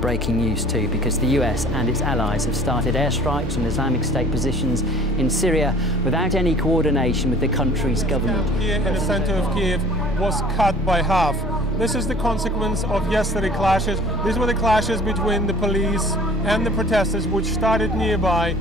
Breaking news too, because the US and its allies have started airstrikes on Islamic State positions in Syria without any coordination with the country's government. Here in the center of Kiev was cut by half. This is the consequence of yesterday's clashes. These were the clashes between the police and the protesters, which started nearby,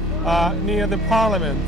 near the parliament.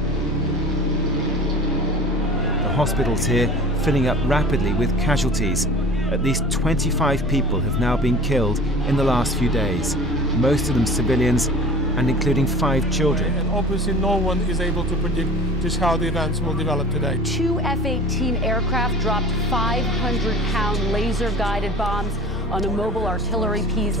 The hospitals here filling up rapidly with casualties. At least 25 people have now been killed in the last few days, most of them civilians, and including 5 children. And obviously no one is able to predict just how the events will develop today. 2 F-18 aircraft dropped 500-pound laser-guided bombs on a mobile artillery piece.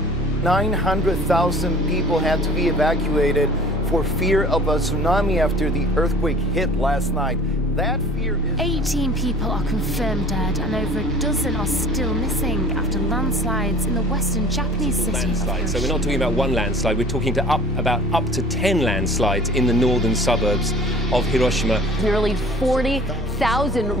"900,000 people had to be evacuated for fear of a tsunami after the earthquake hit last night. That fear is... 18 people are confirmed dead and over a dozen are still missing after landslides in the western Japanese city of Hiroshima. So we're not talking about one landslide, we're talking about up to 10 landslides in the northern suburbs of Hiroshima. Nearly 40,000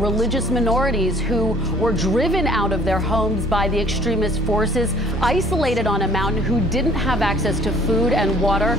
religious minorities who were driven out of their homes by the extremist forces, isolated on a mountain, who didn't have access to food and water.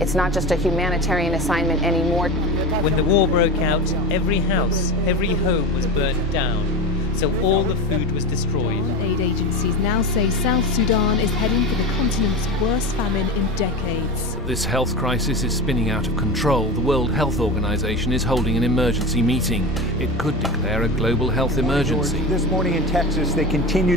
It's not just a humanitarian assignment anymore. When the war broke out, every house, every home was burnt down. So all the food was destroyed. Aid agencies now say South Sudan is heading for the continent's worst famine in decades. This health crisis is spinning out of control. The World Health Organization is holding an emergency meeting. It could declare a global health emergency. This morning in Texas, they continue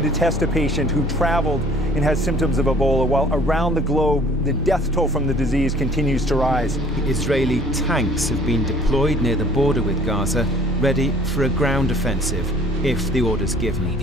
to test a patient who traveled and has symptoms of Ebola, while around the globe, the death toll from the disease continues to rise. Israeli tanks have been deployed near the border with Gaza, ready for a ground offensive if the order's given.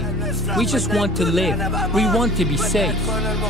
We just want to live. We want to be safe.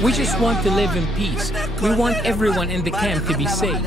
We just want to live in peace. We want everyone in the camp to be safe.